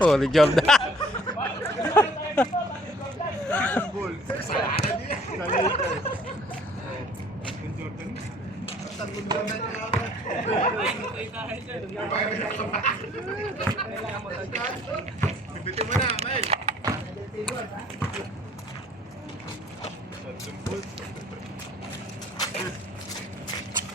Holy Jordan.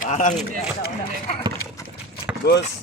Parang boss.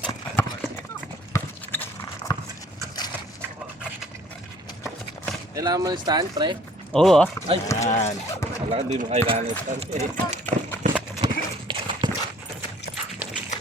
Kailangan mo ng stand, pre? Oo ah. Ay! Yan. Wala ka, di mo kailangan ng stand.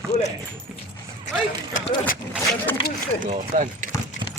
Huli. Ay! Jordan.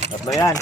Tatlo yan.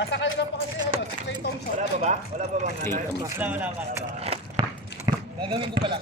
Nasa kanila pa kasi ano, si Clay Thompson. Wala pa ba? Wala pa ba? Clay Thompson. Wala. Gagawin ko pala.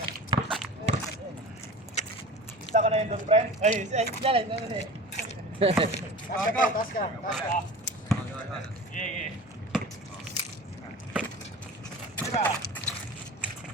Gusto ko na yun doon, friend. Ay, dali. Taas ka.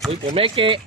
Uy, pumeke.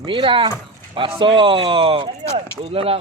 Umira. Pasok. Uno lang.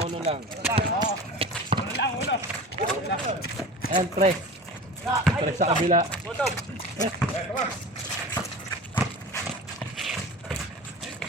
Ayan, pre. Pre sa kabila.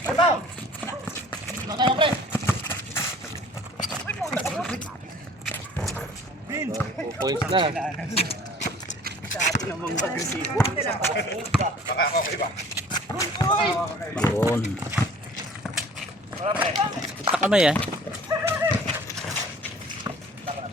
Ito! Nakaya, pre! Bin! 2 points na. Sa atin namang agresibo. Baka okay ba? Yun. Kita kamay eh.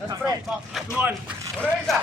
Pre! Doon! Wala isa!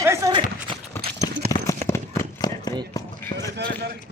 Ay, sorry!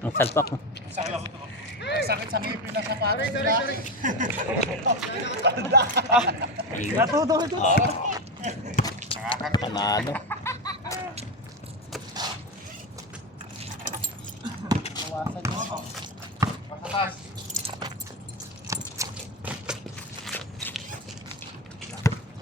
Ang salpak mo. Sakit sa ngipin na sa pare. Sorry. Ayun. Natuto ito. Panalo. Iwasan nyo. Matatas.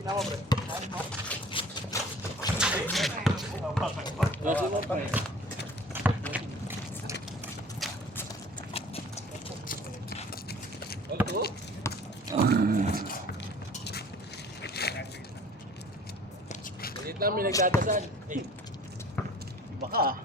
Ginawa, pre. Dosi mo, pre. Dito lang may nagdadasal. Baka.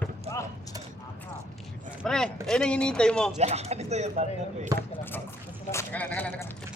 Pre, ayun ang hinihintay mo. Dito yun, pare.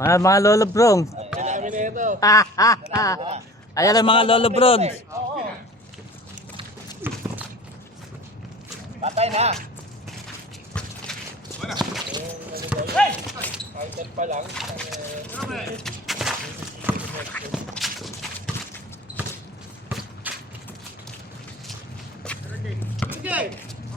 Mga lolo brong. Kaya namin na ito. Ayan ang mga lolo bronze. Patay na. Counter pa lang.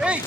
Hey!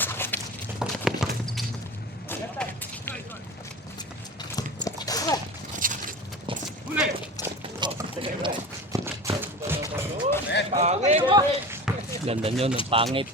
Ganda nyo, ang pangit.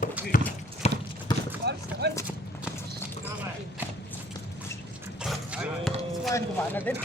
Kumana din.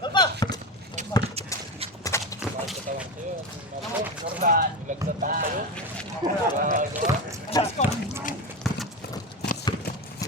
Kalma!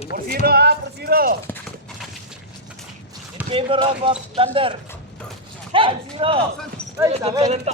Por zero. In favor of Thunder. 5-0. Ay, sakit.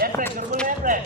Yan, pre. Turbo na yan, pre.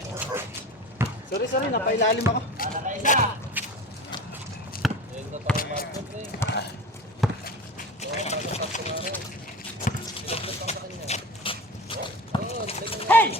Sorry. Napailalim ako. Nakaisa. Hey!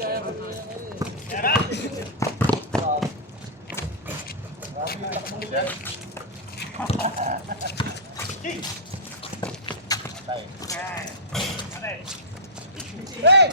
Hey!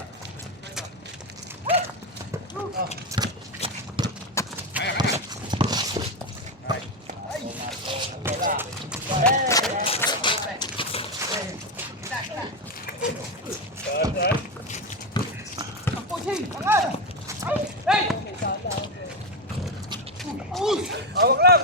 Awak lang!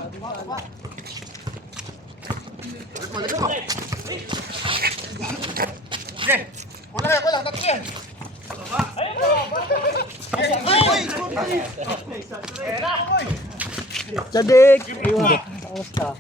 Sadik! Ayun. Kamusta?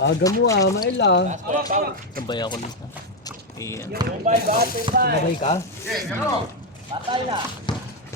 Aga mo mailang. Sabay ako dito. Ayan. Sabay ka? Patay na.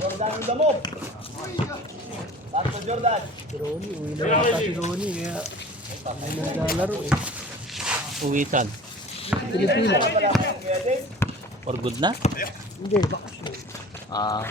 Jordan ang damog. Bato Jordan. Si Ronnie, uwi na yata si Ronnie. Kaya ay naglalaro eh. Uwisan. Pilipino. For good na? Hindi, bakasyon. Ah.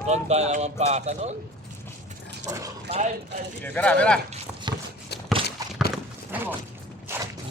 Doon ba naman pasa nun?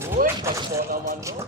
Uy, pagko naman nun.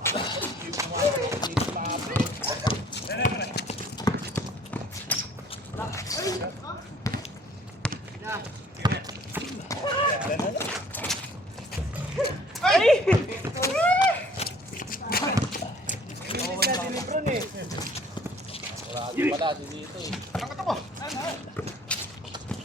Marami pala dito eh.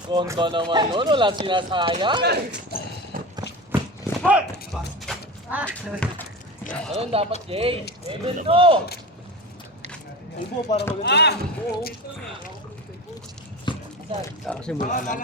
Kondo naman nun, wala sinasayang. Ayun, dapat Jay. Level 2. Ibo para maganda ang ibo. Kasi mula lang.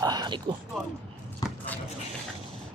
Ah, liko.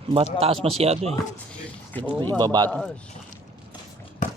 Mataas masyado eh. Dito ibaba to.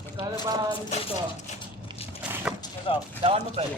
Magkano ba dito? Dawan mo, pre.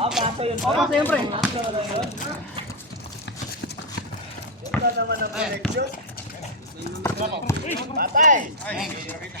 Bato yun. Siyempre. Jordan naman ang connection. Patay.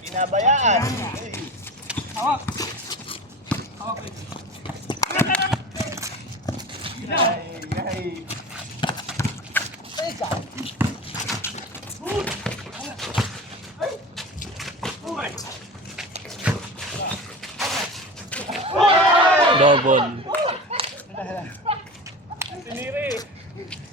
Pinabayaan. Ay. Double.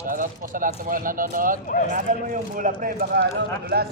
Shoutout po sa lahat ng mga nanonood. Nagal mo yung bola, pre. Baka madulas.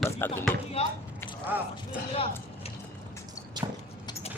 Basta tuloy. Bang, bang.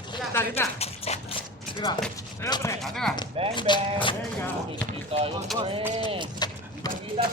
Kita yun eh.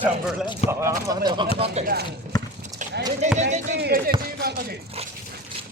Chamberlain.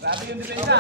Grabe yung depensa.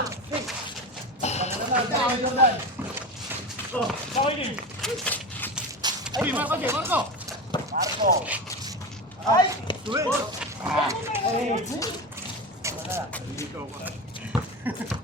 Marco. Ay!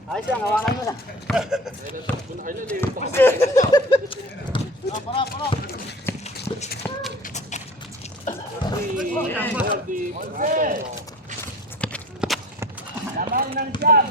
Ay, siya, hawakan mo na. Lamang ng jam.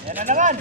Yan na naman.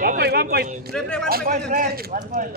One point, Fred. One point.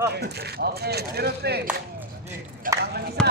Okay, 0-3. Lapang ng isa.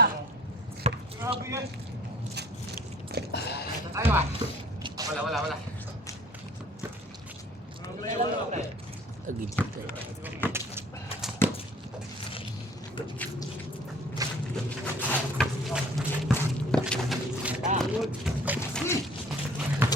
Agit.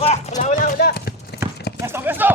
Wala. Beso.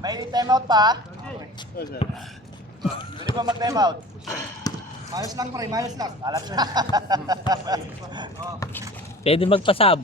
May timeout pa? Pwede ba mag-timeout? Mayos lang pre, mayos lang. Alam na. Pwede magpasab.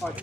Well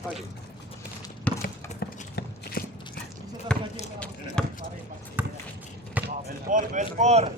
four.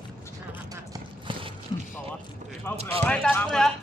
Ay, taas ko ya.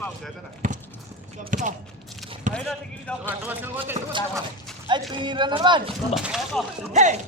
Ayun na, tigil daw. Ay, tira naman. Hey!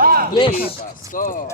Ah. Yes. Yes. Paso.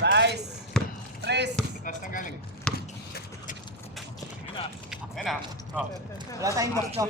Nice. Tres. Wala tayong gusto.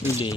Hindi.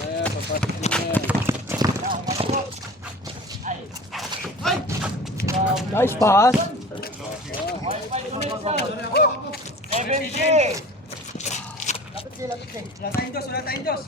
Kaya, papasok niya. Nice pass. 7G. Wala tayong dos, wala tayong dos.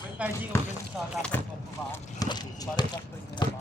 May tayo open sa tapos ng tumaan. Pare pa rin nila pa.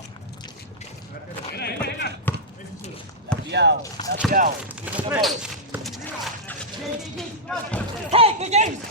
Labiao. Dito ka boss. Hey, good James!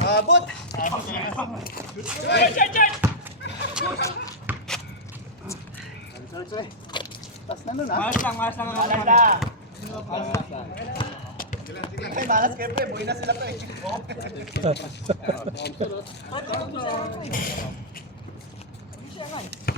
Abot. Tas na nun ah. Malas lang ang Malas na. Ay, malas kayo pre. Buhay na sila pre.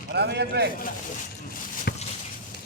Marami yan pre.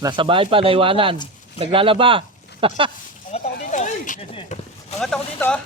Nasa bahay pa, naiwanan. Naglalaba. Angat ako dito. Angat ako dito ah.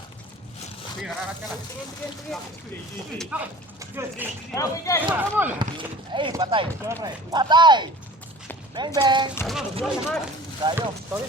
Ay, patay. Patay. Bang bang. Tayo. Sorry.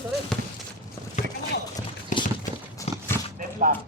Step back.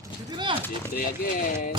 Three again.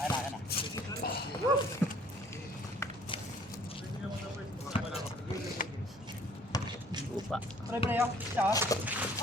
Wala. Ayan na. Upa. Pre, oh. Siya ah.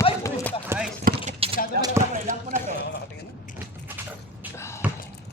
Ay, puta. Nice. Masyado na lang pre. Lang mo na pre.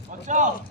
Magso.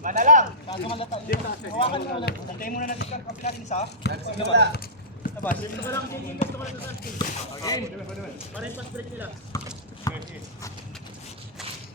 Mana lang. Bago malata. Hawakan mo lang. Antayin muna natin yung kapila natin isa. Sige wala. Labas.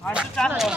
Hanso sa ato.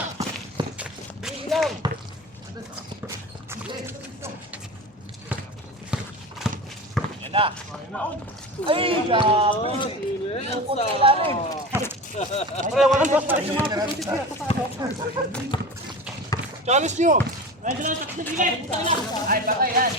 Yan na. Ay, grabe. Lukot sa ilalim. Pre, walang dos. Challenge nyo. Ay, patay yan.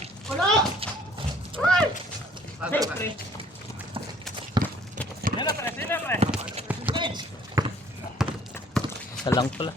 Isa lang pala.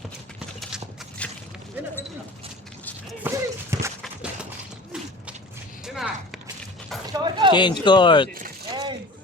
Change court.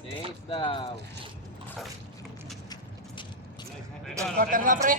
Change daw. Quarter na pre.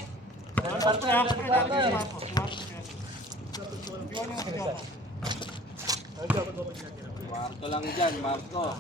Marco lang dyan, Marco.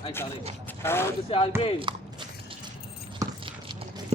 Ay, sorry. Tawag ko si Alvin.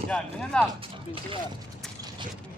Yan, ganyan lang. Alvin sila.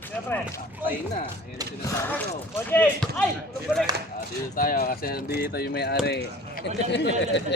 Siyempre. Tayo na. Ayan ang sinasabi ko. Okay. Ay! Dito tayo kasi nandito yung may-ari.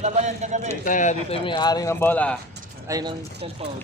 Labayan kagabi. Dito yung may-ari ng bola. Ay, ng cellphone.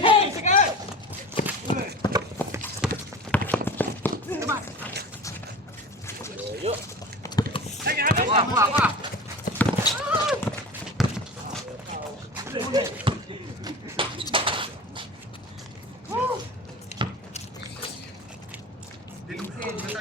Hey, sige!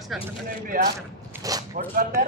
ka. Sinabi ha? Fourth quarter?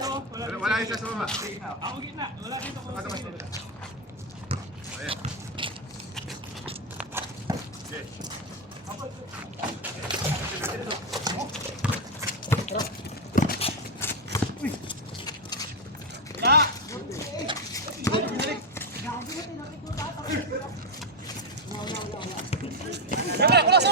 Wala isa sa baba. Ako gitna. Wala dito ko. Ayan. Okay.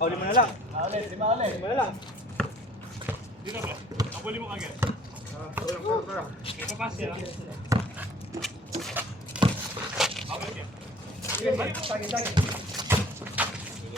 O, lima na lang. Lima na lang.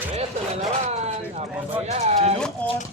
Ito na naman. Apabayan. Binukot.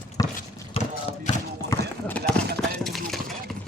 Binukot na yun. Kailangan kantayan yung binukot na yun.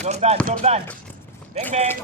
Jordan. Beng, beng.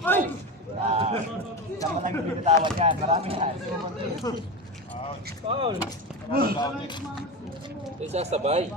Ay! Saan ka lang binitawag yan? Marami yan. Foul. Ito sasabay.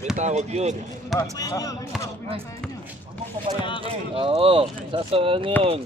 May tawag yun. Huwag mong papayan, Jay. Oo, sasalan yun.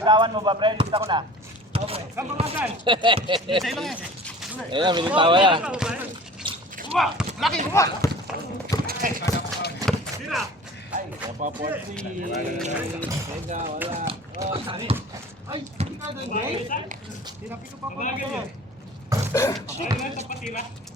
Bitawan mo ba, Fred? Kita ko na. Ayan, may tawa yan. Napaporsi. Teka, wala.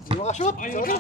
Hindi makashoot. Sorry.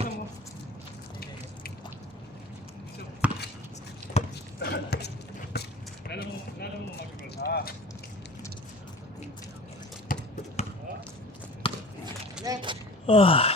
Ah.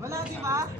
Wala, di ba?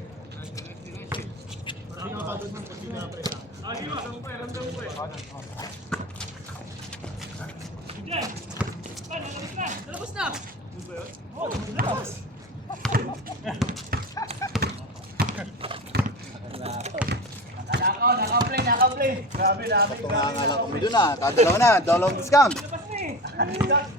Naka-play. Grabe. Tunganga kami doon ah. Kadalawa na, dalawang discount.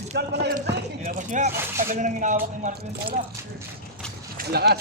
Discount pala yun, Trey. Ilabas niya, tagal na nang inawak ng Marco yung bola. Lakas.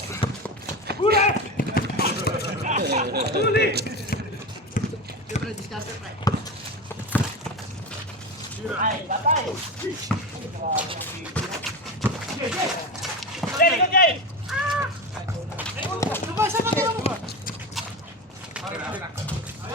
Ay, patay.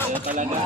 Kaya talaga.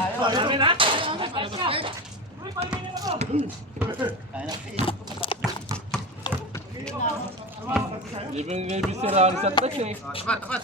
Libing baby si Ron sa touch eh. Tapat.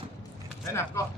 Ayan na, go.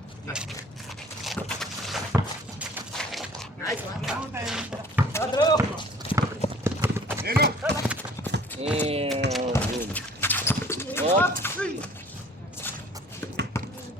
Good.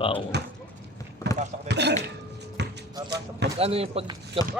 Oh, Foul. pag ano yung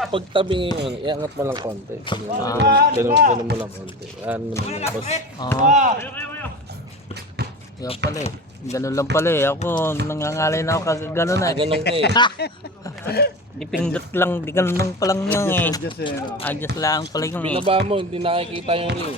pagtabi ngayon, iangat mo lang konti. Ganun mo lang konti. Ano naman yung boss. Kaya pala eh. Ganun lang pala eh. Ako nangangalay na ako kasi ganun na. Ganun ka eh. Di pindot lang, di ganun lang palang yun eh. Adjust lang pala yung eh. Binaba mo, hindi nakikita yung ring.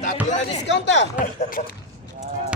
Tatlo na discount ah.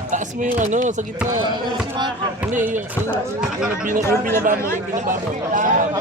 Taas mo yung ano, sa gitna. Hindi, yung binaba mo, yung binaba mo.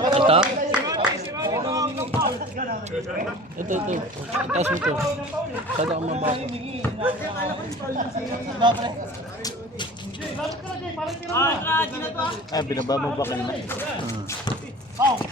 Ito? Ito. Taas mo ito. Sada ka mababa. Ay, binaba mo ba kanina?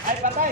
Ay, patay.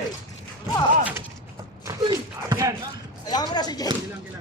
Alam mo na si Jay.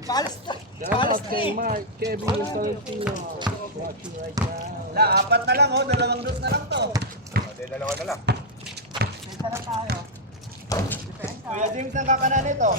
Palas na. Shoutout kay Mark, Kevin, yung Talentino. Watching right now. Wala, apat na lang oh. Dalawang dos na lang to. Dalawa na lang. Isa lang tayo. Kuya James ang kakanan nito.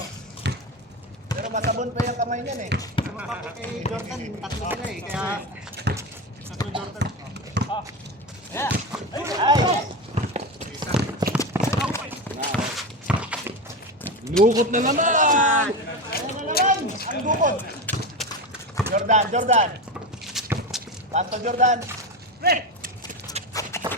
Pero sumasabon pa yung kamay niyan eh. Kay Jordan, tatlo sila eh. Kaya, tatlo Jordan. Ay! Lukot na naman! Ano na naman? Ang dukot. Jordan. Pasto Jordan.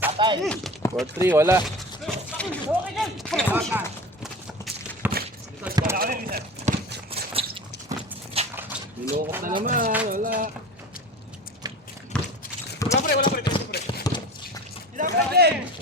Patay. 4-3, wala. Lukot na naman, wala.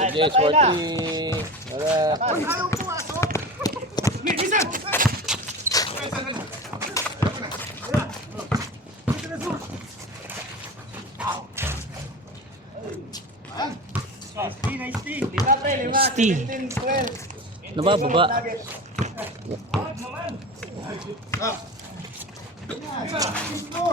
Ay, Yes, patay na. 4-3, wala. Lima pre, lima. 17, 12. Nabababa. Nuggets.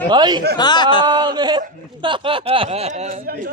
Ay! Pangit!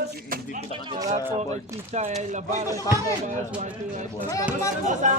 Hindi pinakadit Wala sa po board. kay Pizza eh. Labanan pa ko ba?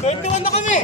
Kwentuhan na kami.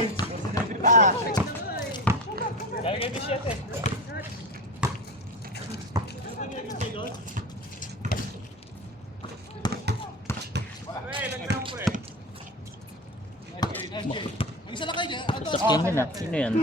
Sakyan yun ah. Sino yan?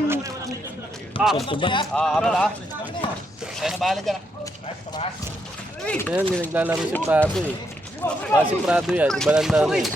Porto ba? Ako na. Kaya na bahala dyan. Yan, hindi naglalaro si Prado eh. Si Prado yan, iba lang laro eh.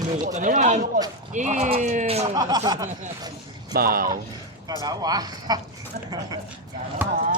Binukot na naman. Bow.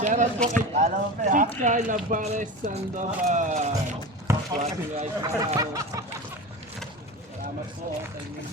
Shoutout po kay Alam mo pre ha. Pizza Labares Sandoval. Watching right now. Salamat po sa inyong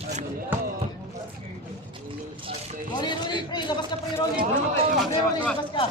Rolly, pre. Labas ka pre, Rolly. Rolly, labas ka.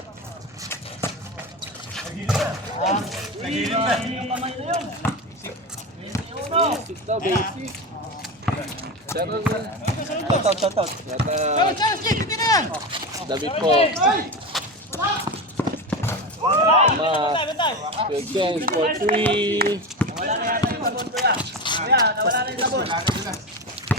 Basic daw, basic. Shoutout na. Shoutout. Shoutout. David po. Good chance for 3. Nawala na yata yung sabon, kuya. Kuya, nawala na yung sabon.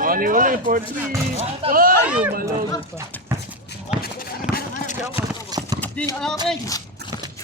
Money ulit for 3. Ay, umalog pa.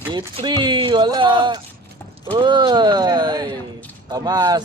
Deep 3, wala. Uy, Tomas.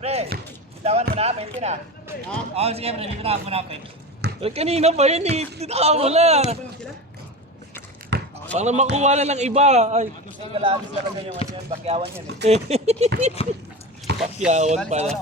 Pre, bitawan mo na, 20 na. Oo, sige pre, bitawan mo na, pre. Eh, kanina pa yun eh. Tinaka mo lang. Para makuha na ng iba. Ay, Kasi kalabis talaga yung ano yun, bakyawan yan eh. pakyawan pala.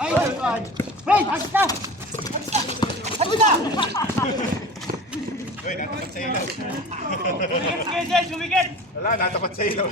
Ay, ay, hey, hagis ka! Hagis ka! Wala, natapat sa ilaw.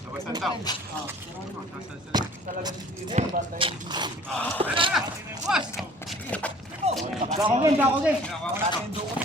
Labasan daw.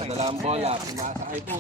Dala ang bola. Pumasakay po.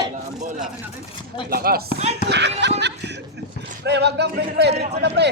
Dala ang bola. Lakas. Pre, wag kang break, pre. Diretso na, pre.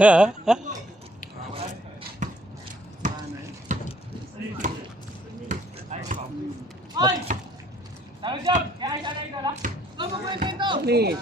Ha? Ni.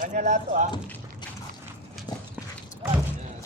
Kanya lahat to, ha?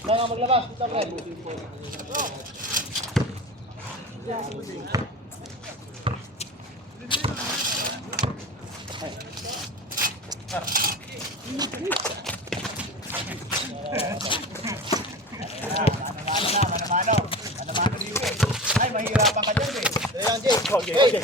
Ikaw nga maglabas. Ito, pre. Manamano dito eh. Ay, Hey!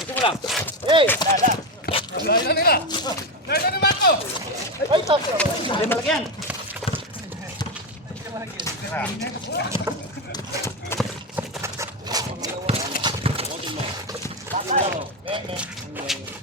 Hindi malagyan.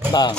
Bang.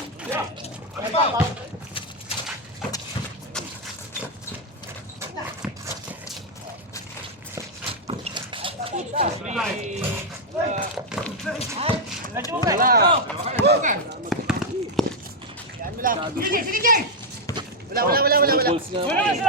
Balls nga. Balls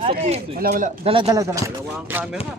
sa balls eh. Wala. Dala. Dalawa ang camera.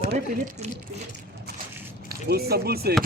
Sorry, Pilip. Balls sa balls eh.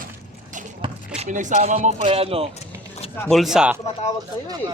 Pag pinagsama mo pre, ano? Bulsa. Tumatawag sa'yo eh.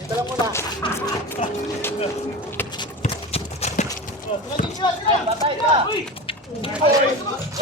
Dito lang muna. Batay ka!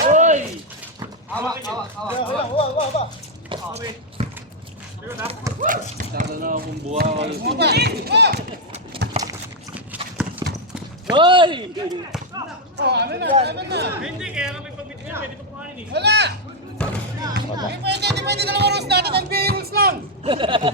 Hoy! Awa. Sana na akong buha ka. Hoy! Hindi, kaya kami pagbibigyan, pwede pa kumain eh. Wala! Hindi pwede dalawang rules natin, NBA rules lang!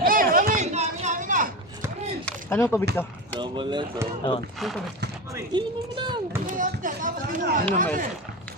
Hey, kami! Ano pa bigto? Double letter. Ayun. Inumin mo lang. Ano ba?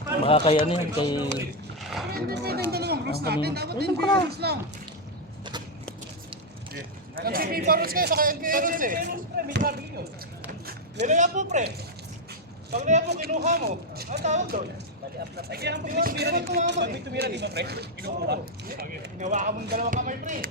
Baka kay ano yun, kay... Hindi pwede dalawang rules natin, dapat NBA rules lang. Nag-FIFA rules kayo, saka NBA rules eh. Nilaya po pre. Pag nilaya po, kinuha mo. Ano tawag doon? Ay, kaya ang pag tumira dito mga mo. Pag tumira dito pre, kinuha. Ginawa ka mong dalawang kamay pre.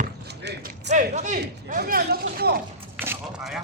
Hey, Rocky! Kaya mo yan, tapos mo. Ako, kaya?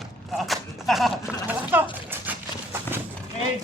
Hey!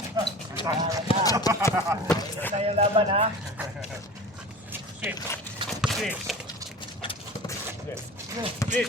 Kaya laban ha? Shit!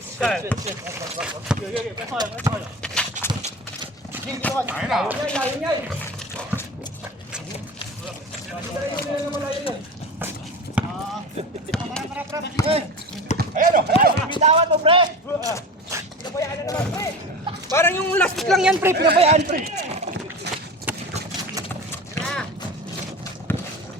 Style! Ayan o! Bitawan mo, pre! Pinabayaan na naman, pre! Parang yung last pick lang yan, pre. Pinabayaan, pre.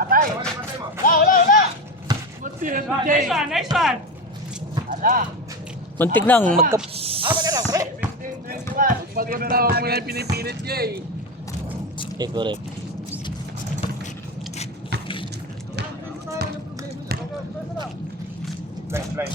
Patay! Wala! Nice one! Muntik nang magkap... Pag ang tawag mo na pinipilit niya eh. Okay, correct. Blind.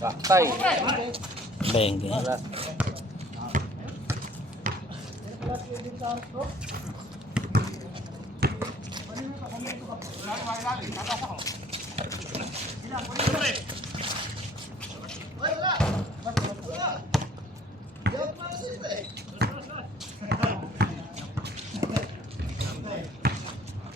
Baktay. Beng.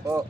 Oh.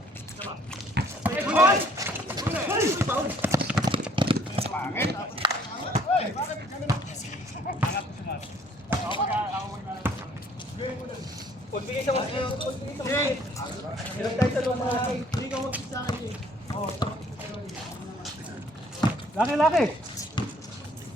Laki.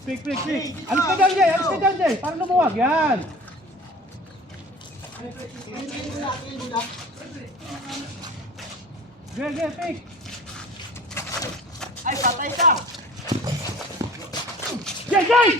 Pick. Alis ka dyan, Jay. Para lumuwag. Yan. Jay, pick. Ay, patay ka! Jay!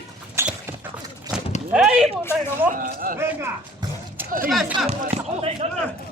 Hey! Puntay ka mo! Venga!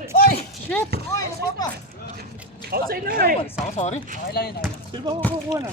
Oy! Shit! Oy! Papa! Outside na eh! Sorry. Sino ba kukuha na?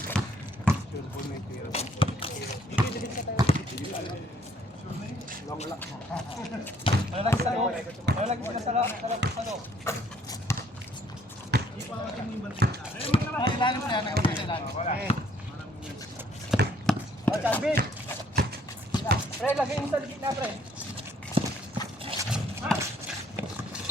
Pre, lagay mo sa gitna, pre.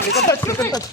You can touch.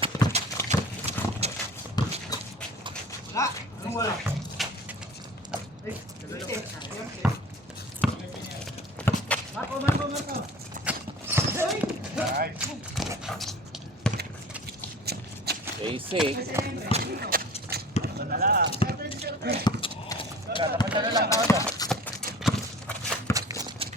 Basic.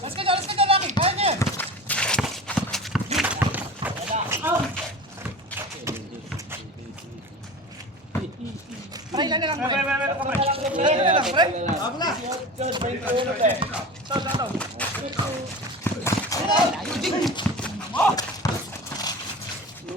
Let's go, Lucky. Kaya niya. Try lang na lang, pre. Try na lang, pre. Ako na.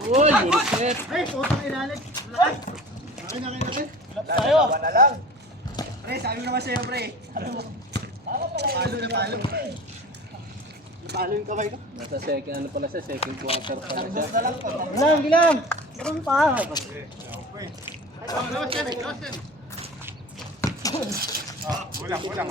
Uy, bullshit. Ay, putang ilalim. Lakas. Akin. Tayo. Pre, sabi ko naman sa'yo, pre. Palo na palo. Palo yung kamay ko. Nasa second, ano pala siya, second quarter pala siya. Bilang. Meron pa. Kulang.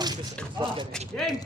Game.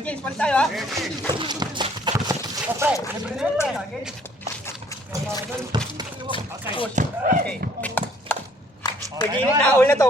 James, palit tayo, ha? O, pre. Libre na, pre. Nag-iinit na. All na to.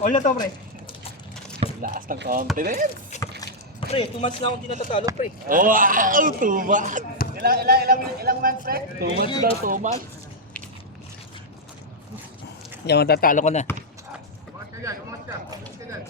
All na, pre. Lakas ng confidence. Pre, 2 months na akong di natatalo, pre. Wow, 2 months. Ilang months, pre? 2 months daw, 2 months. Yan, matatalo ko na. Ligad.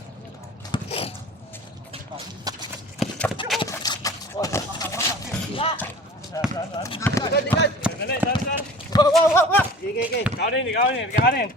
Wow. Okay. Kanin.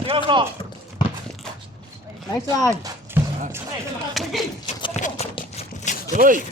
Sige, bro. Nice one. Uy!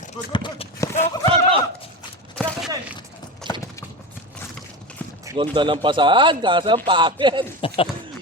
Ganda ng pasahan, kaso packet.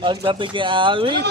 Pagdating kay Alwi.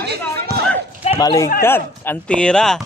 Baligtad. Ang tira.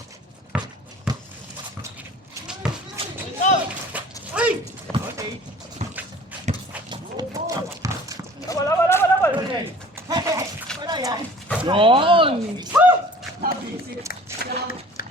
Yun!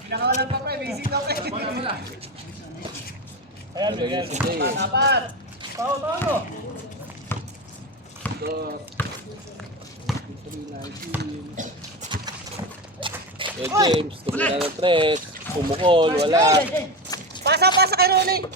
Pinakawalan pa, pre. Basic na, pre. Ayan, sige. Dapat. Tao. Eh, James, tumira ng 3. Pumukol, wala. Pasa kay Ronnie.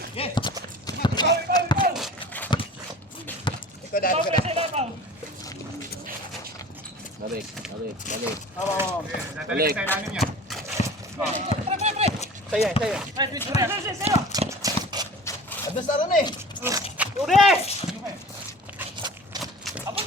Ikaw dali. Balik. Balik. Saya. Ados na ron, eh. Uri! Abon.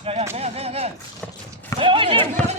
Ganyan.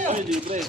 Uy, libre.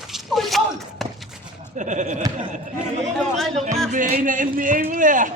NBA na NBA mo na.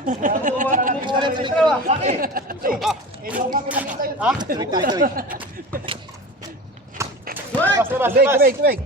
Tubig.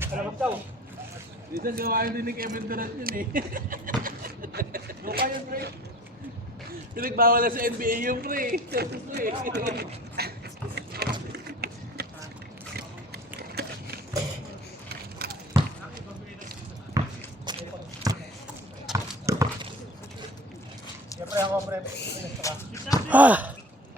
Dito gawain din ni Kevin Durant yun eh. Pinagbawal na sa NBA yung pre.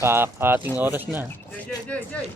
Kakating oras na. Jay.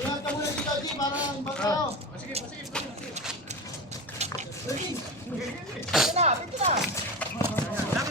Iyan ka muna dito, G, para bakaw. Sige. Ito na.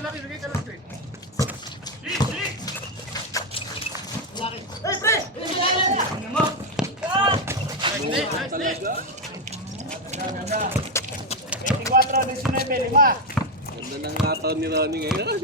Laki, bigay ka lang straight. Hey, pre! Talaga? 24-19, 5. Ganda ng ngataw ni Ronnie ngayon.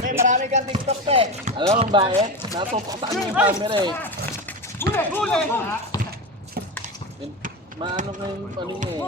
May marami kang TikTok, pe. Alam mo bakit? Natutuktaan mo yung camera eh. Huli! Maano kayo yung ano niya eh.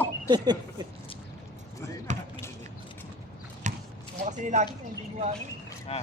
Kung kasi nilagi kung hindi nyo ano.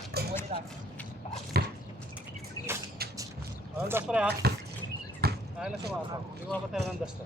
Kung nilagi. Anong das, pre, ha? Ayaw na sumama. Hindi ko mapatala ng das to.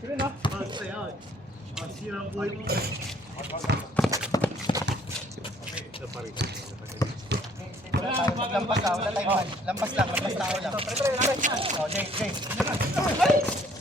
Sige na. Lampas lang, wala tayong man. Lampas lang ako lang. Oh, Jay.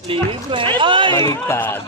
Libre. Baligtad.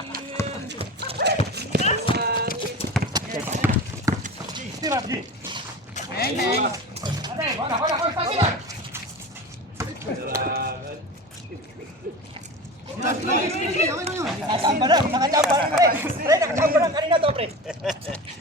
Nakachamba lang, pre. Pre, nakachamba lang kanina to, pre.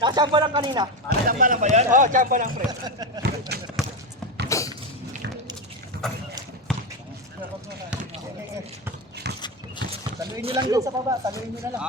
Nakachamba lang kanina. Tama lang ba yan? Oo, chamba lang, pre. Taluin nyo lang dyan sa baba, taluin nyo na lang.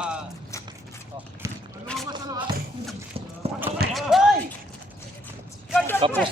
Tapos.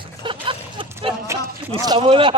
Lista mo na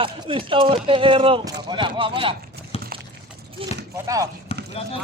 Erong. Wala. Bota. Yan na.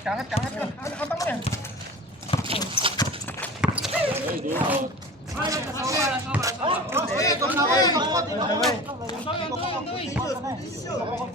Kangat. Kangat mo yan.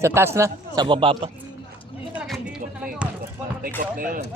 Sa taas na, sa baba pa.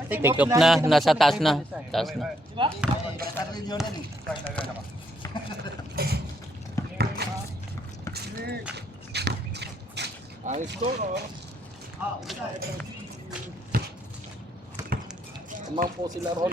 Take off na, nasa taas na. Taas na. Ayos ko. Tumang po sila ron.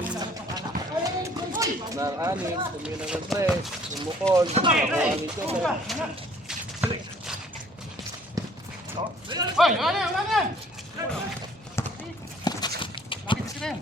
Naranis, tumina ng tres, umukol, nakuha ni Chome. Hoy, wala yan. Bakit sila yan?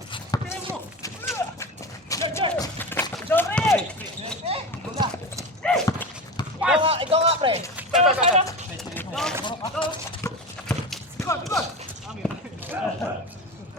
Ikaw nga, pre.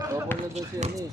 Opo na doon siya ni.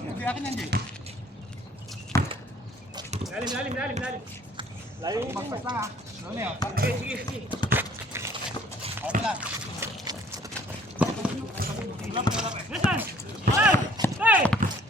Hindi akin yan, Jay. Lalim. Magpas lang, ha? Ano na yun? Sige. Ako na lang.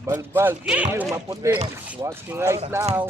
Balbal, kayo, maputi. Watching right now.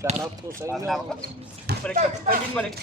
Shout out po sa inyo. Balik.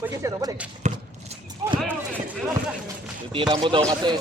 Pwede siya, balik. Titira mo daw kasi.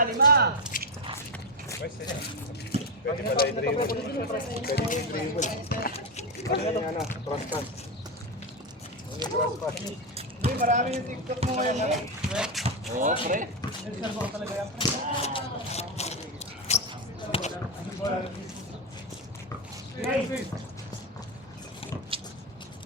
Lima. Marami yung TikTok mo ngayon, ha? Oo, pre.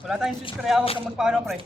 Wala tayong switch, pre. Huwag kang magpaano, pre.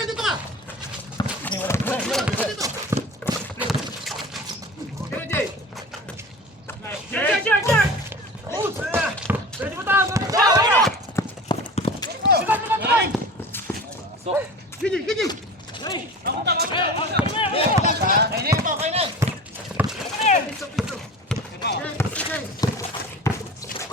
Dito ka.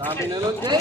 Dami na nun, Jay.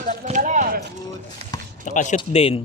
Tatlo na lang. Nakashoot din.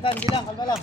Hindi lang, kalma lang.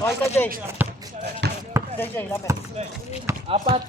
Okay, Jay. Jay, lapit. Apat.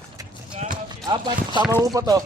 Sama mo pa to.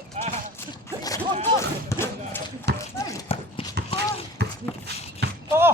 Oo.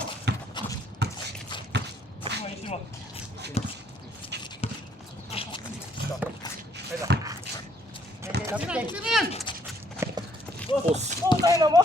Pus. Oo, tayo na mo.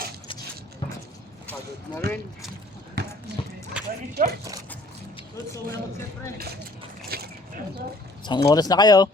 Isang oras na kayo.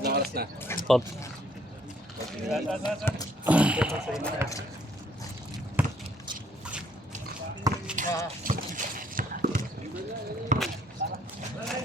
Ilang oras na? Tot.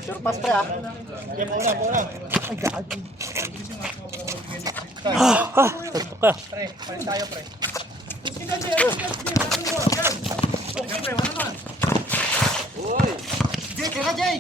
Surpass, pre, ha? Game muna. Tutok ka. Pre, palit tayo, pre. Jay, teka Jay!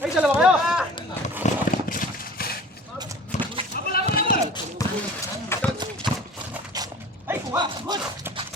Ay, dalawa kayo! Ay, kuha! Good!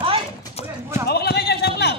Ay! Hawak lang kayo dyan, hawak lang!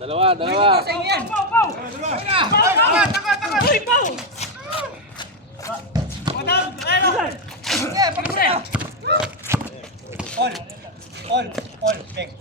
Dalawa, dalawa. All, beng.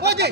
Pwede!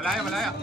Malaya.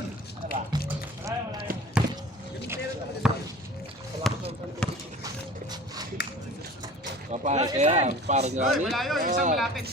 Kapag kaya, parang gani. Malayo, yung isang malapit.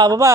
Baba.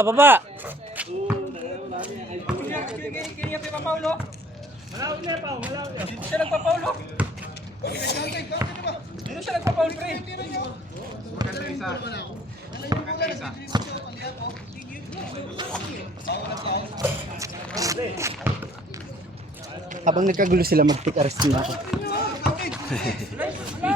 Habang nagkagulo sila, mag-pick arrest na ako.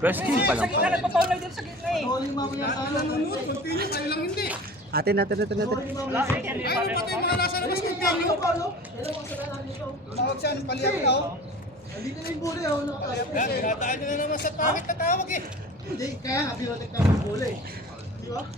First game pa lang pala. Atin. Tayo na naman sa pangit na tawag eh. Hindi, kaya nga, binotek kami ng bola eh. Di ba?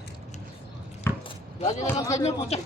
Lagi na lang sa inyo, putya.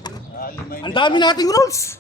Ang dami nating rules!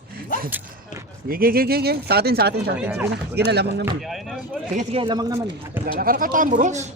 Sige. Sa atin. Sige na, lamang naman. Sige, lamang naman. Nakakatawa mo, rules?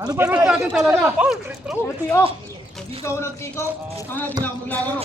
Ano ba rules natin talaga? LTO! Dito ako nag-tiko. Kaya hindi na ako maglalaro.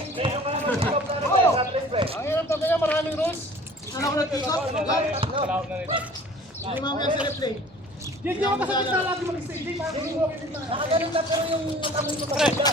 Ang hirap talaga, maraming rules. Saan ako nag-tiko? Hindi mamaya sa replay. Hindi ako kasabit na lagi mag-stay. Nakagaling lang pero yung matamong ko talaga.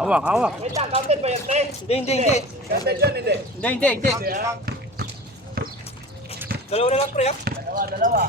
Hawak. Wait lang, counted ba yan, pre? Hindi. Counted yan, hindi. Hindi. Dalawa na lang, pre, ha? Dalawa.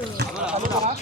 Laban ka.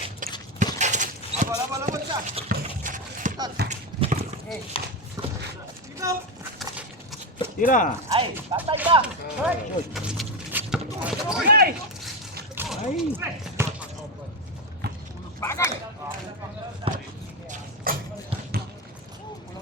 Tira. Ay, patay ka. Okay.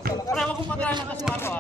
Para wag mong patayan ng kasama ko, ha?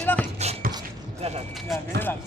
Laki. Yan, ganyan lang.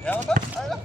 Yan ko to? Ay lang.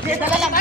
Sige, dala lang.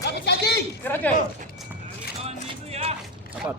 Bakit ka, Jing? Tira, Jing. Apat.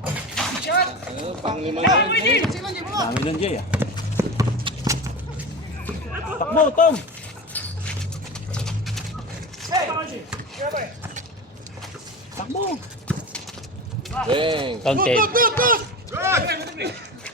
Panglima Yan, na uy, yun. Jing. Dami ng Jay ah. Takbo, Tom. Takbo. Bang. Counted.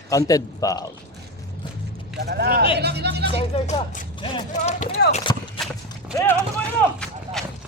Counted foul.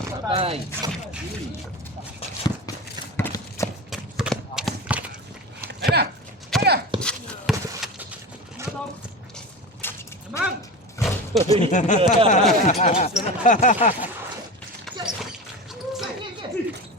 Patay.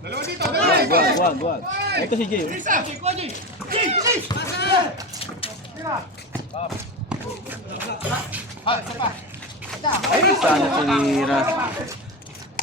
Dalawa dito, Buwan. Ito si Jay. Isa, Jing. Ay, sana tinira.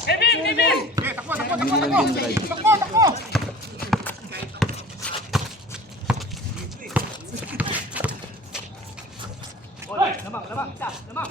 Kevin! Takbo! Lamang.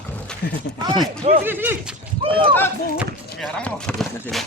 Sige! Good na sila.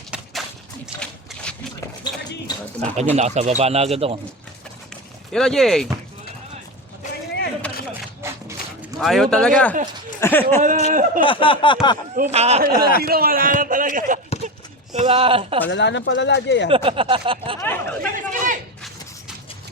Sa kanya, nakasababa na agad ako. Tira, Jay. Ayaw talaga. Sino wala na talaga. Palala ng palala, Jay, ah.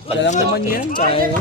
Wala lang naman yan. Kaya.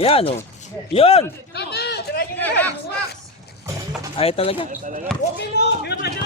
Yan, oh. Yun! Ayaw talaga.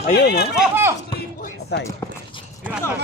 Ayun, oh. Patay.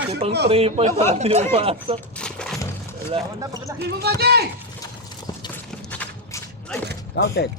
Putang 3 points na hindi pumasok. Counted.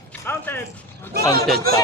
Counted pa.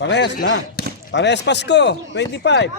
Parehas na. Parehas Pasko. 25.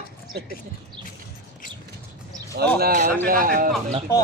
Wala. Nako.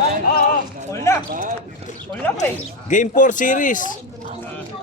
Game 4 series.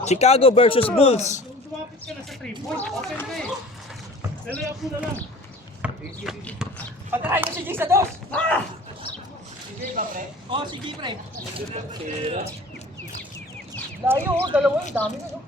Chicago versus Bulls. Tumapit ka na sa 3 points. Okay na eh. Lalay ako na lang. Pagkain mo si Jay sa dos. Ah! Sige ba, pre? Oo, sige, pre. Layo, oh. Dalawa yung dami na, no?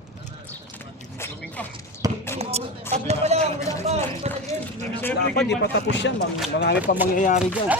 Tatlo pa lang, wala pa. Hindi pa na-game. Dapat di pa tapos yan. Marami pa mangyayari dyan.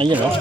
Ayun oh.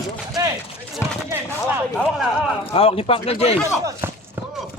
Hawak ni Pac na James.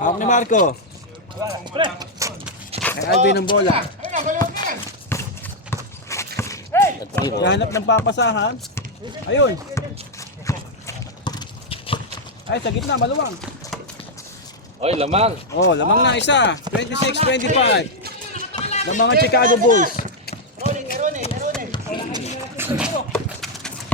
Hawak ni Marco. Kay Alvin ang bola. Hanap ng papasahan. Ayun. Ay, sa gitna, maluwang. Oy, lamang. Oh, lamang na isa. 26-25. Ng mga Chicago Bulls.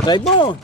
Drive mo.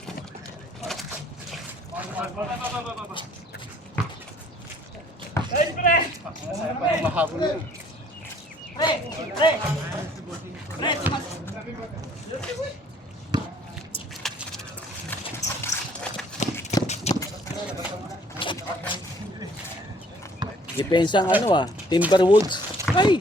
Depensang ano ah, Timberwolves. Ay!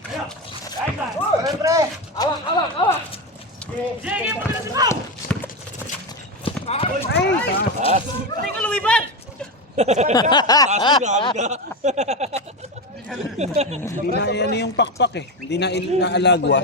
Hindi na ano yung pakpak eh. Hindi na inaalagwa.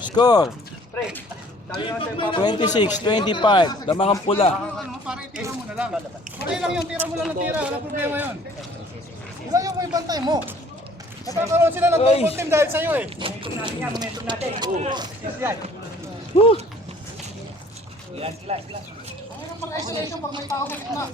Score. 26-25. Damangang pula. Parang itira mo na lang. Okay lang yung tira mo lang ng tira. Wala problema yun. Ilayo mo yung bantay mo. Nagkakaroon sila ng double team dahil sa'yo eh. Woo! Ang pang isolation pag may tao sa gitna.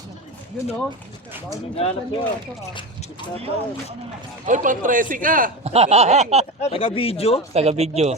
Oy, pang 13 ka. Taga video. Taga-video.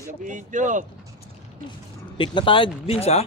Pick na tayo, Vince ha?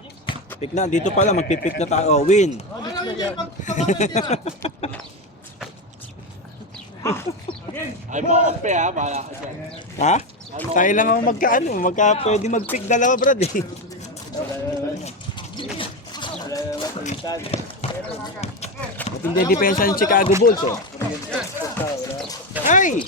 Pick na, dito pala magpipick na tayo. Oh, win. Okay lang yun pag may tira. Ay mo kampe ha, bala ka dyan. Ha? Tayo lang ang pwede mag-pick dalawa, brad eh. Matindi depensa ng Chicago Bulls eh. Ay!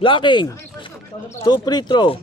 Blocking! 2 free throw.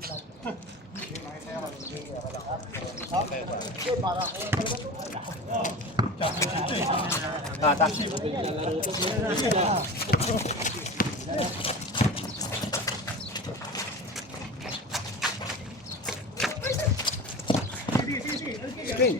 Screen.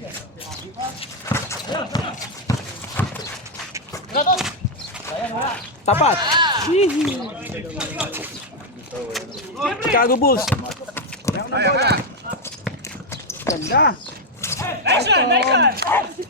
Tapat. Chicago Bulls. Ganda.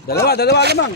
Dalawa lamang.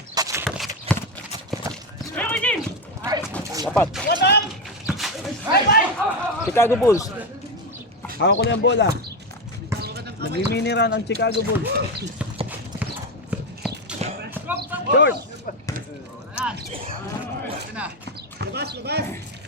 Tapat. Chicago Bulls. Hawak ko na yung bola. Nag-mini run ang Chicago Bulls. Short.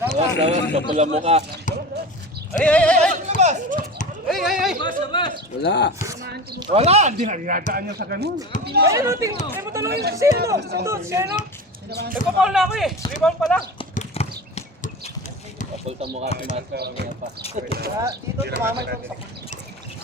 Labas, kapula mo ka. Labas! Ay! Wala. Wala! Hindi na dinadaan niya sa ganun. Ay mo tanongin si Seno. Seno. Nagpapaul na ako eh. Rebound pa lang. Kapulta mo ka si Master. Dito tumamay ko sa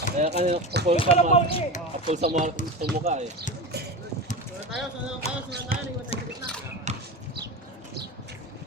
Kaya kanina kapulta mo. Kapulta mo ang mukha eh.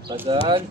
Tagan.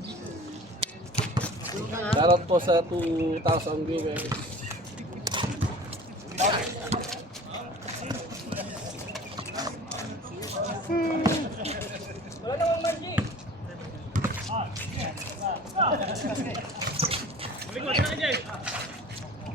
Shoutout po sa 2,000 viewers.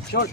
Short.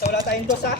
So, wala tayong dos, ha?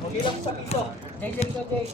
Huli lang sa piso. Jay.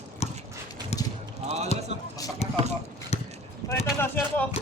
Ay, ito na, share ko.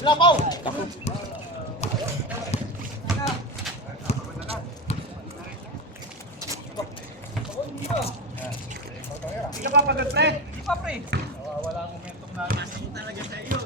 Lapaw! Hindi ka papagod, pre. Hindi pa, pre. Wala akong momentum na nasin talaga sa iyo.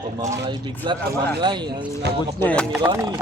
Tumamlay bigla, tumamlay. Ang nakapunan ni Ronnie.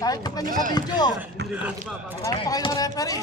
Kahit ka nyo sa video. Kahit pa kayo ng referee.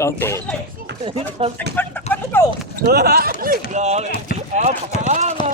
Kaunti. Ano to? Pakakanga.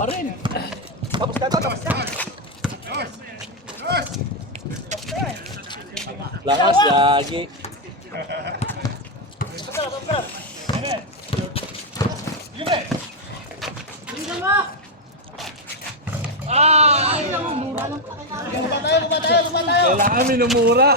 Pa rin. Tapos na to. Lakas, lagi. Kailangan minumura.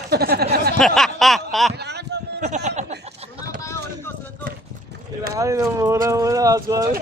Kailangan minumura muna ako.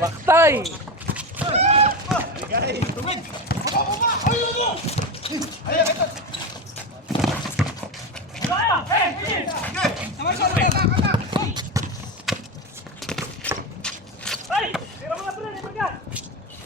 Maktay!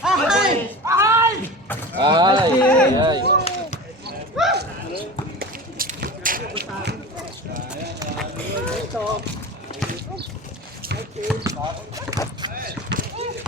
Ay! Ay!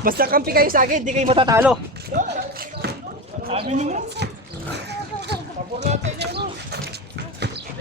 Basta kampi kayo sa akin, hindi kayo matatalo.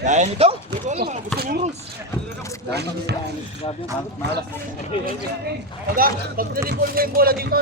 Kaya nito? Pag nilipol mo yung bola dito,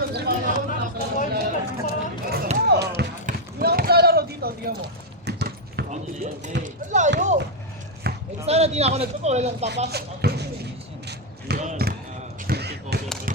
hindi ako lalaro dito, tingnan mo. Ang layo. Eh, sana di na ako nagpapawala, wala lang papasok.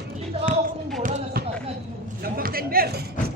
Hindi nakakaw ko ng bola, nasa taas na. Lampak Denver!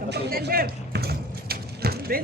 Lampak Denver! 20!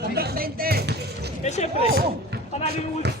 Lampak 20! Eh, syempre. Panalo yung ulti.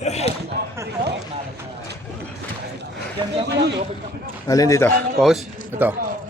Alin dito? Pause? Ito.